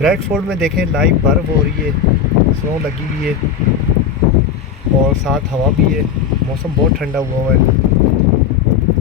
Bradford में देखें live बर्फ़ हो रही है, स्नो लगी हुई है और साथ हवा भी है। मौसम बहुत ठंडा हुआ है,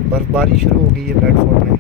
बर्फ़बारी शुरू हो गई है ब्रैडफोर्ड में।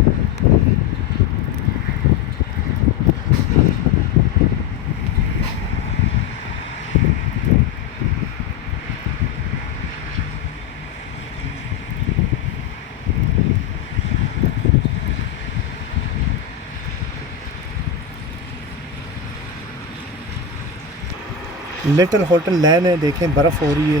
लिटिल होटल लैन है, देखें बर्फ़ हो रही है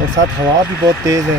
और साथ हवा भी बहुत तेज़ है।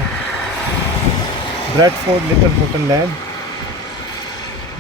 ब्रैडफोर्ड लिटिल होटल लैन,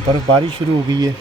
बर्फ़बारी शुरू हो गई है।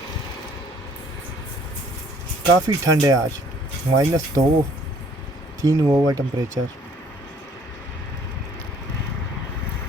काफ़ी ठंड है आज, -2-3 हुआ हुआ टेम्परेचर।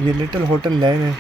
ये लिटिल होटल लैन है।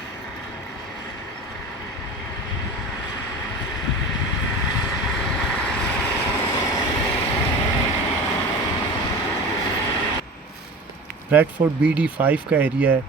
ब्रैडफोर्ड BD5 का एरिया है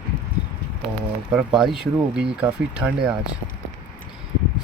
और बर्फ़बारी शुरू हो गई है। काफ़ी ठंड है आज,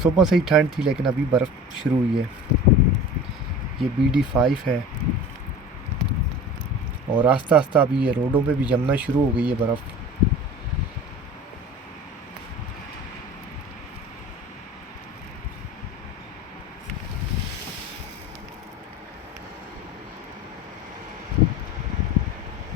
सुबह से ही ठंड थी लेकिन अभी बर्फ़ शुरू हुई है। ये BD5 है और आस्ता आस्ता अभी ये रोडों पे भी जमना शुरू हो गई है बर्फ़।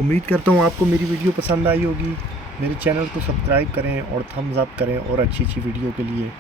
उम्मीद करता हूँ आपको मेरी वीडियो पसंद आई होगी। मेरे चैनल को सब्सक्राइब करें और थम्स अप करें और अच्छी अच्छी वीडियो के लिए।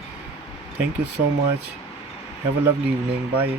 Thank you so much. Have a lovely evening. Bye.